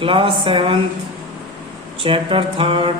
Class 7th chapter 3rd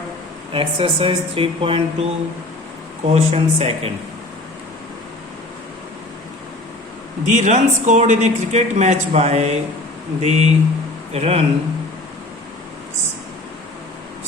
exercise 3.2 question second. The run scored in a cricket match by the run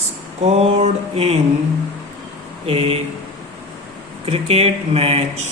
scored in a cricket match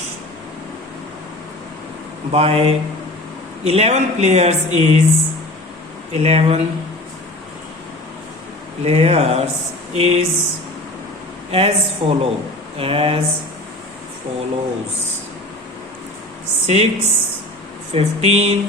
by 11 players is 11 players is as follows 6 15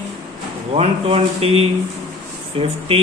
120 50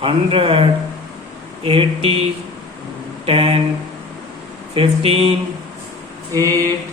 100 80 10 15 8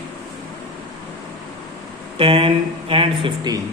10 and 15.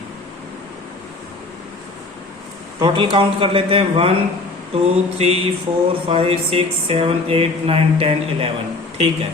Total count कर लेते हैं 1 2 3 4 5 6 7 8 9 10 11. ठीक है.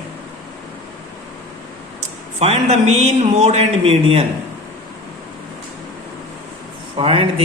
Find the mean mode and median. Find the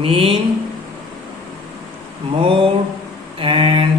mean mode and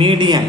median.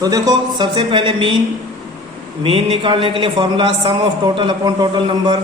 तो देखो सबसे पहले mean निकालने के लिए formula some of total upon total number.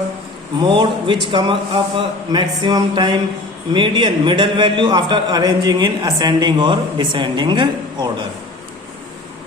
Mode which come up maximum time. Median middle value after arranging in ascending और descending order.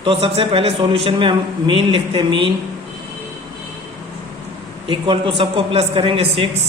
तो सबसे पहले सॉल्यूशन में हम मीन लिखते हैं. मीन इक्वल टू सबको प्लस करेंगे 6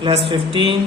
plus 15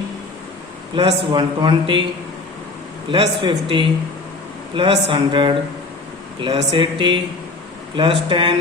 plus 120 plus 50 plus 100 plus 80 plus 10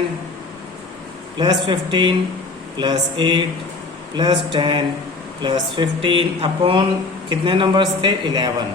plus 15 plus 8 plus 10 plus 15 upon कितने नंबर्स थे 11.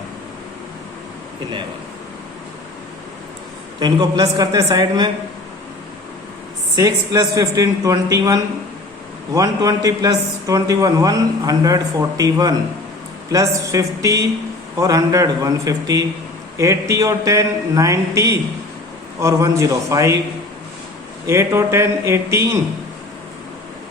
तो इनको प्लस करते हैं साइड में. 6 प्लस 15 21 120 प्लस 21 141 प्लस 50 और 100 150 80 और 10 90 और 105 8 और 10 18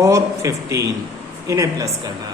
और 15. इन्हें प्लस करना.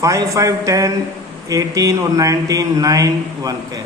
5 5 10 18 और 19 9 1 के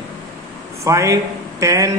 5 10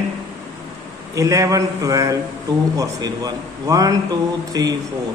11 12 2 और फिर 1 1 2 3 4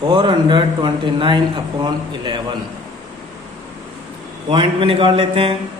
429 अपॉन 11. पॉइंट में निकाल लेते हैं.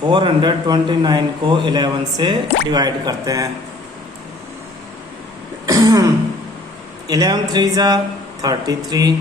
429 को 11 से डिवाइड करते हैं. 11 3 जा 33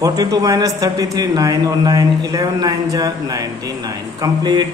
42 माइनस 33 9 और 9 11 9 जा 99 कंप्लीट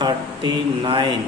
39.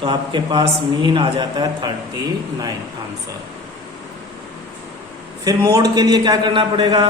तो आपके पास मीन आ जाता है 39 आंसर. फिर मोड के लिए क्या करना पड़ेगा.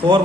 फॉर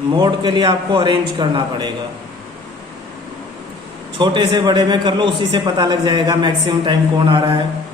मोड के लिए आपको अरेंज करना पड़ेगा. छोटे से बड़े में कर लो, उसी से पता लग जाएगा मैक्सिमम टाइम कौन आ रहा है.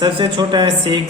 सबसे छोटा है 6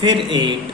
फिर 8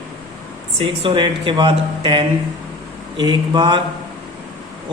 6 और 8 के बाद 10 एक बार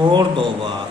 और 2 बार.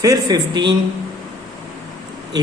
फिर 15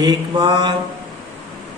एक बार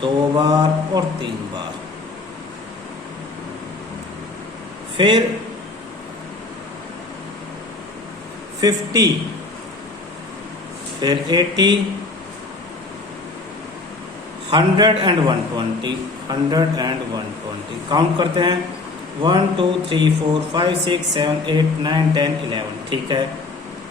2 बार और 3 बार. फिर 50 फिर 80 100 एंड 120 काउंट करते हैं 1 2 3 4 5 6 7 8 9 10 11. ठीक है.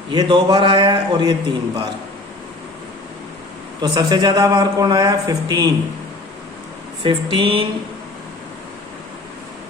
ये 2 बार आया और ये 3 बार. तो सबसे ज्यादा बार कौन आया 15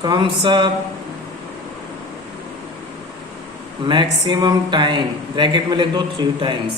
comes up maximum time bracket में लिख दो 3 times.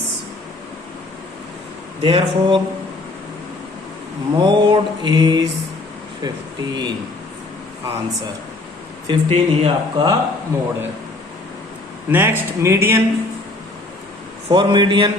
Therefore mode is 15. Answer 15 ही आपका मोड है. Next median. फॉर मीडियन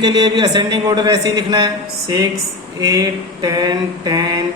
के लिए भी असेंडिंग ऑर्डर ऐसे ही लिखना है 6 8 10 10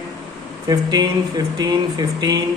15 15 15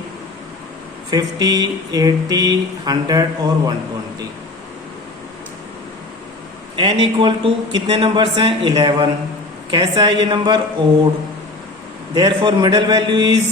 50, 80, 100 और 120। n इक्वल टू कितने नंबर्स हैं? 11। कैसा है ये number? Odd. Therefore middle value is,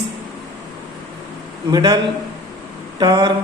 middle term,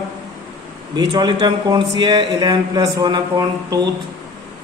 बीच वाली टर्म कौन सी है? 11 प्लस 1 अपॉन टूथ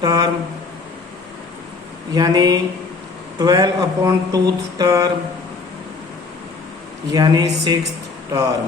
टर्म, यानी 12 अपॉन टूथ टर्म, यानी 6th टर्म।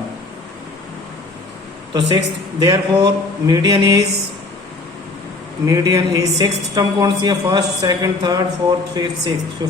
तो 6th, therefore median is 6th term कौन सी है? First, second, third, fourth, fifth, sixth.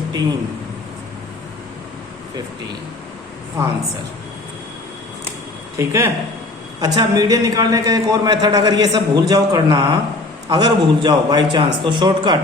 15 answer. ठीक है। अच्छा, मीडियन निकालने का एक और मेथड, अगर ये सब भूल जाओ करना, अगर भूल जाओ बाई चांस, तो शॉर्टकट,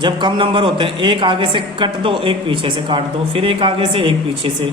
जब कम नंबर होते हैं एक आगे से कट दो, एक पीछे से काट दो, फिर एक आगे से एक पीछे से,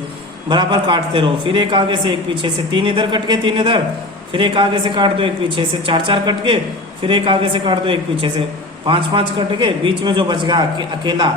बराबर काटते रहो, फिर एक आगे से एक पीछे से, 3 इधर कट गए 3 इधर, फिर एक आगे से काट दो एक पीछे से, 4 कट गए, फिर एक आगे से काट दो एक पीछे से, 5 कट गए, बीच में जो बच गया अकेला,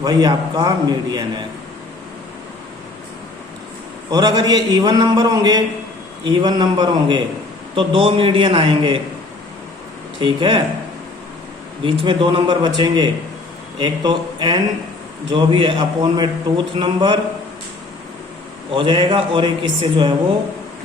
वही आपका मीडियन है। और अगर ये इवन नंबर होंगे तो 2 मीडियन आएंगे। ठीक है, बीच में 2 नंबर बचेंगे, एक तो n जो भी है अपॉन में टूथ नंबर हो जाएगा, और एक इससे जो है वो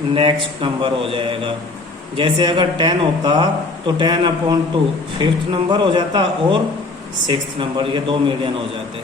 नेक्स्ट नंबर हो जाएगा। जैसे अगर 10 होता तो 10 अपॉन 2 5th नंबर हो जाता, और 6th नंबर, ये 2 मीडियन हो जाते।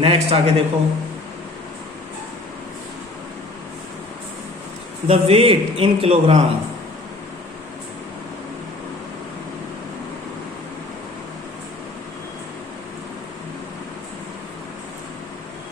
नेक्स्ट आगे देखो, the weight in kilogram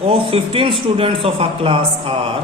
of 15 students of a class are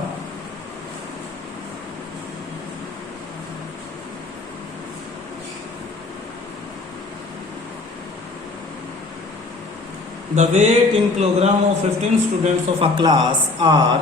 the weight in kilogram of 15 students of a class are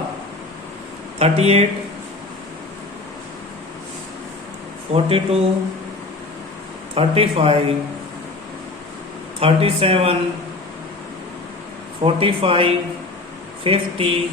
38, 42, 35, 37, 45, 50,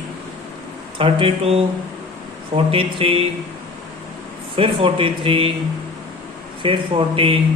32, 43, फिर 43, फिर 40,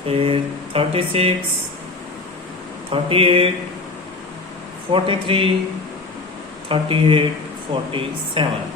फिर 36, 38, 43, 38, 47।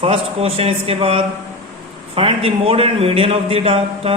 फर्स्ट क्वेश्चन इसके बाद, find the mode and median of the data.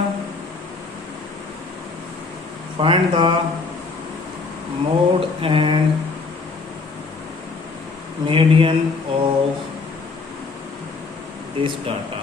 Find the mode and median of this data।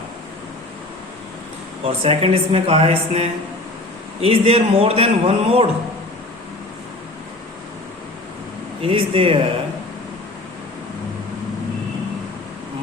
और second इसमें कहा है इसने, is there more than one mode, is there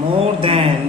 more than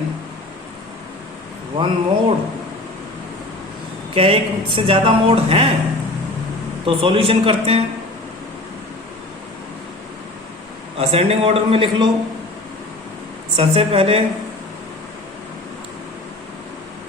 one mode, क्या एक से ज्यादा मोड हैं? तो सॉल्यूशन करते हैं, असेंडिंग ऑर्डर में लिख लो। सबसे पहले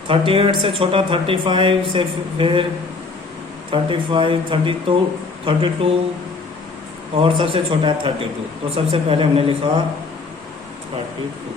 38 से छोटा 35, से फिर 35, 32, 32 और सबसे छोटा है 32। तो सबसे पहले हमने लिखा 32,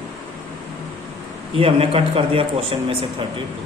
ये हमने कट कर दिया क्वेश्चन में से 32।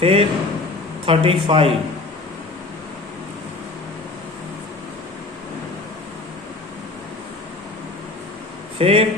फिर 35, फिर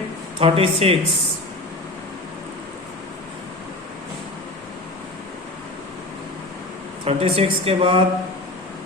36, के बाद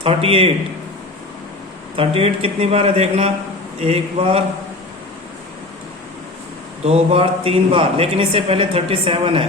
38। 38 कितनी बार है देखना, एक बार, 2 बार, 3 बार, लेकिन इससे पहले 37 है।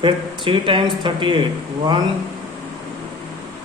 फिर 3 टाइम्स 38, 1,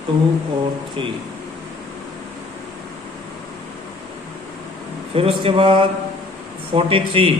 2 और 3। फिर उसके बाद 43,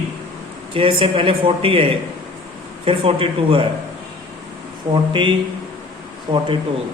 के से पहले 40 है, फिर 42 है, 40, 42।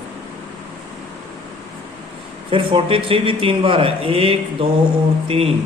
फिर 43 भी 3 बार है, 1, 2 और 3।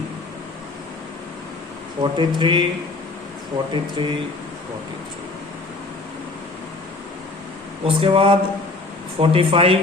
43, 43, 43। उसके बाद 45,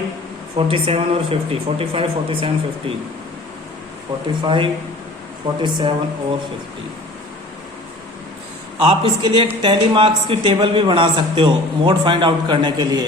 47 और 50, 45, 47, 50। 45, 47 और 50। आप इसके लिए टैली मार्क्स की टेबल भी बना सकते हो मोड फाइंड आउट करने के लिए।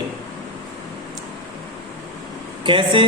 कैसे?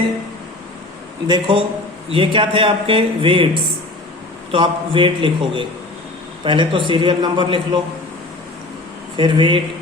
देखो, ये क्या थे आपके वेट्स, तो आप वेट लिखोगे। पहले तो सीरियल नंबर लिख लो, फिर वेट,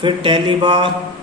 फिर टैली बार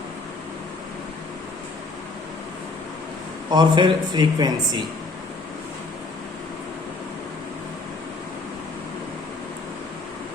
और फिर फ्रीक्वेंसी।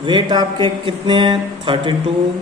वेट आपके कितने हैं? 32,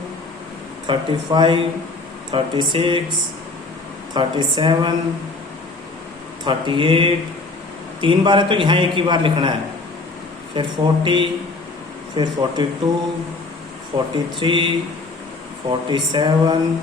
35, 36, 37, 38। 3 बार है तो यहाँ एक ही बार लिखना है। फिर 40, फिर 42, 43, 47,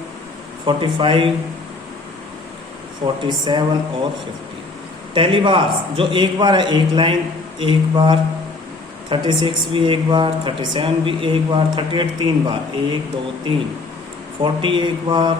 45, 47 और 50। टैली बार्स जो एक बार है, एक लाइन एक बार, 36 भी एक बार, 37 भी एक बार, 38 3 बार, 1 2 3, 40 एक बार,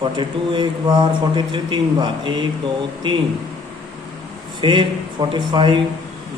42 एक बार, 43 3 बार, 1 2 3, फिर 45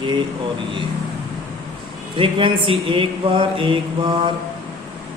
ये और ये। फ्रीक्वेंसी एक बार एक बार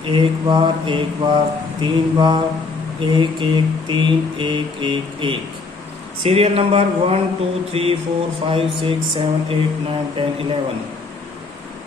एक बार एक बार, 3 बार, 1 1 3 1 1 1। Serial number 1 2 3 4 5 6 7 8 9 10 11।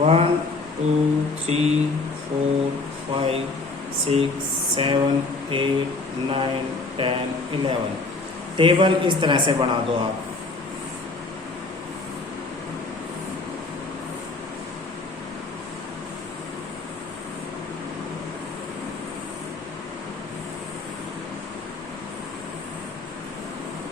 1 2 3 4 5 6 7 8 9 10 11। टेबल इस तरह से बना दो आप।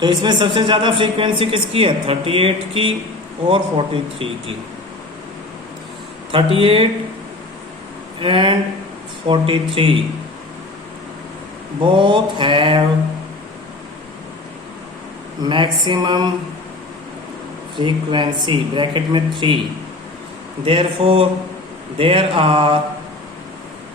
तो इसमें सबसे ज्यादा फ्रीक्वेंसी किसकी है? 38 की और 43 की। 38 and 43 both have maximum frequency bracket में 3, therefore there are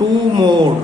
2 mode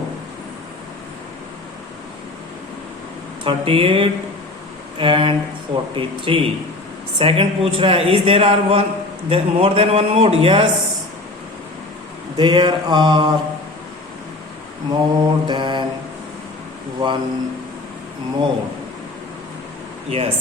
38 and 43। Second पूछ रहा है, is there are more than one mode? Yes, there are more than one mode. Yes,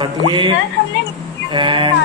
38 and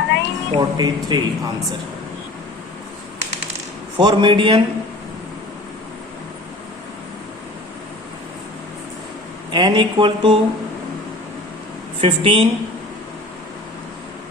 43 answer. For median n equal to 15,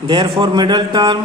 therefore middle term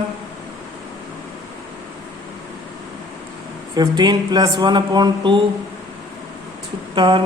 15 plus 1 upon 2 term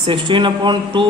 16 upon 2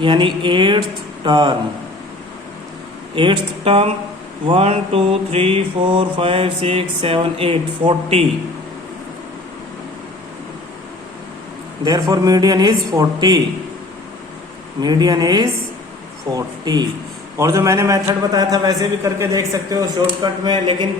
यानी 8th term। 8th term 1 2 3 4 5 6 7 8 40, therefore median is 40। median is 40। और जो मैंने method बताया था वैसे भी करके देख सकते हो शॉर्टकट में, लेकिन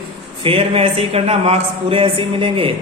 फेयर में ऐसे ही करना, मार्क्स पूरे ऐसे ही मिलेंगे।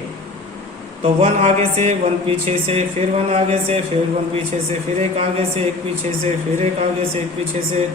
तो 1 आगे से 1 पीछे से, फिर 1 आगे से, फिर 1 पीछे से, फिर एक आगे से एक पीछे से, फिर एक आगे से एक पीछे से।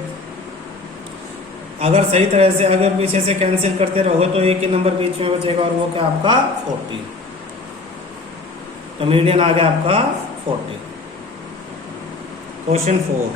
अगर सही तरह से अगर पीछे से कैंसिल करते रहोगे तो एक ही नंबर बीच में बचेगा और वो क्या आपका 40। तो मीडियन आ गया आपका 40। Question 4,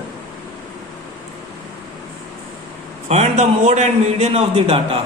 find the mode and median of the data.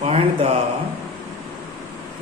Find the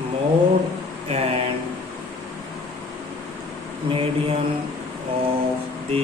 mode and median of the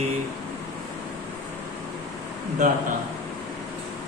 data.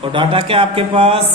और डाटा क्या आपके पास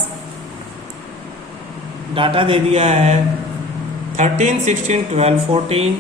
डाटा दे दिया है 13 16 12 14,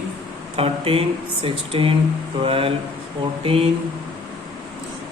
13 16 12 14,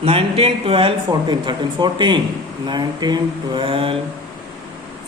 19 12 14 13 14, 19 12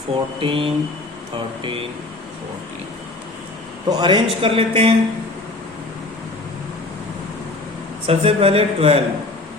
14 13 14। तो अरेंज कर लेते हैं। सबसे पहले 12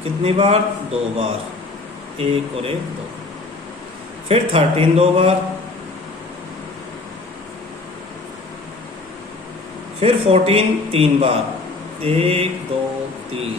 कितनी बार? 2 बार, 1 और 1 2। फिर 13 2 बार, फिर 14 3 बार, 1 2 3।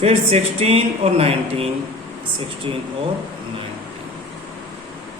फिर 16 और 19, 16 और 19।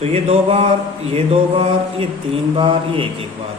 तो ये 2 बार, ये 2 बार, ये 3 बार, ये 1 बार।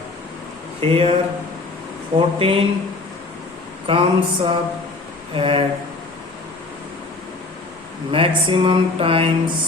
Here 14 comes up at maximum times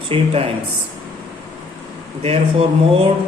3 times. Therefore mode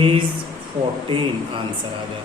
is 14 answer आ गया।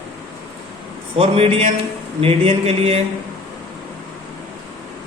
फॉर मीडियन, मीडियन के लिए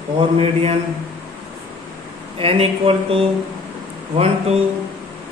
for median n equal to 1 2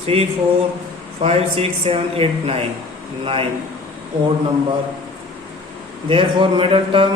3 4 5 6 7 8 9 9 odd number. Therefore middle term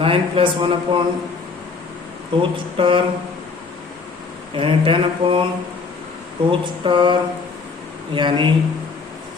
9 plus 1 upon 2th term यानी 10 upon 2th term यानी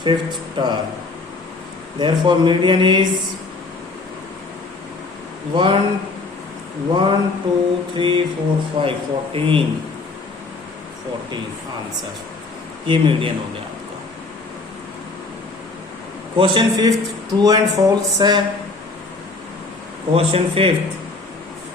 5th term. Therefore median is 1 1 2 3 4 5 14 14 answer. ये median हो गया आपका। Question 5th true and false है। Question 5th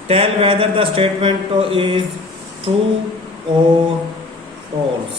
tell whether the statement is true और false.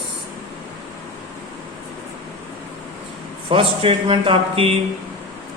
First statement आपकी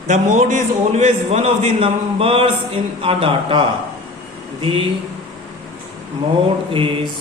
the mode is always one of the numbers in a data. The mode is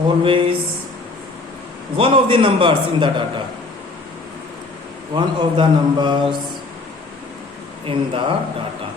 always one of the numbers in the data, one of the numbers in the data।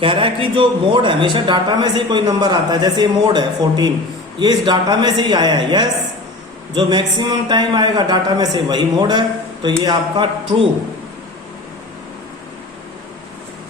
कह रहा है कि जो mode है हमेशा data में से कोई नंबर आता है। जैसे ये मोड है 14, ये इस डाटा में से ही आया है। यस, जो मैक्सिमम टाइम आएगा डाटा में से वही मोड है। तो ये आपका ट्रू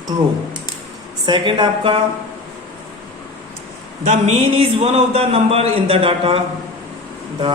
ट्रू। सेकंड आपका the mean is one of the number in the data. The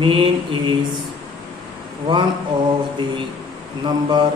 mean is one of the number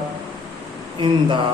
in the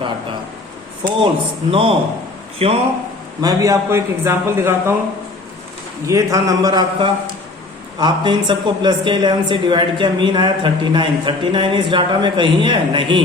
data. False, no। क्यों? मैं भी आपको एक एग्जांपल दिखाता हूं। ये था नंबर आपका, आपने इन सबको प्लस के 11 से डिवाइड किया, मीन आया 39। 39 इस डाटा में कहीं है? नहीं।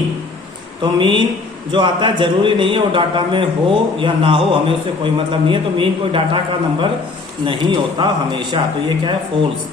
तो मीन जो आता है जरूरी नहीं है वो डाटा में हो या ना हो, हमें उससे कोई मतलब नहीं है। तो मीन कोई डाटा का नंबर नहीं होता हमेशा। तो ये क्या है? फॉल्स।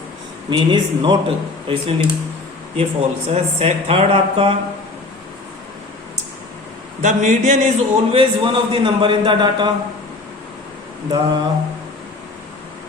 मीन इज नॉट, तो इसलिए ये फॉल्स है। थर्ड आपका the median is always one of the number in the data. The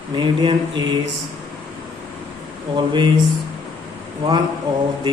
median is always one of the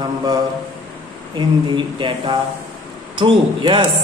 number in the data. True, yes,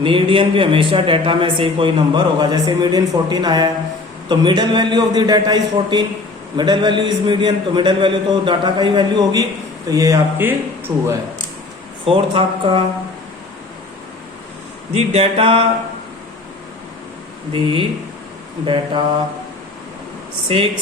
median भी हमेशा data में से कोई नंबर होगा। जैसे मीडियन 14 आया है तो middle value of the data is 14, middle value is median, तो मिडल वैल्यू तो डाटा का ही वैल्यू होगी। तो ये आपकी ट्रू है। फोर्थ आपका the data 6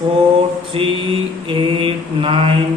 4 3 8 9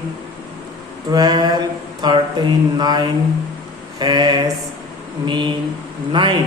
12 13 9 has mean 9।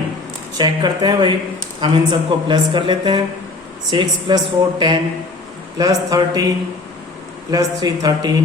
Check करते हैं भाई, हम इन सबको प्लस कर लेते हैं। 6 + 4 10 + 13 + 3 13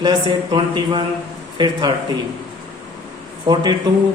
+ 8 21 फिर 30 42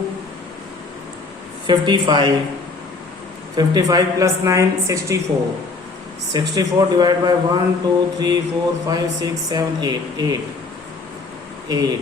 55 55 + 9 64 64 divide by 1 2 3 4 5 6 7 8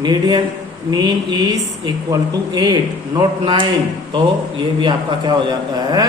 median mean is equal to 8 not 9। तो ये भी आपका क्या हो जाता है?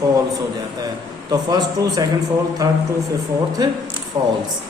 फॉल्स हो जाता है। तो first true, second false, third true, फिर फोर्थ फॉल्स।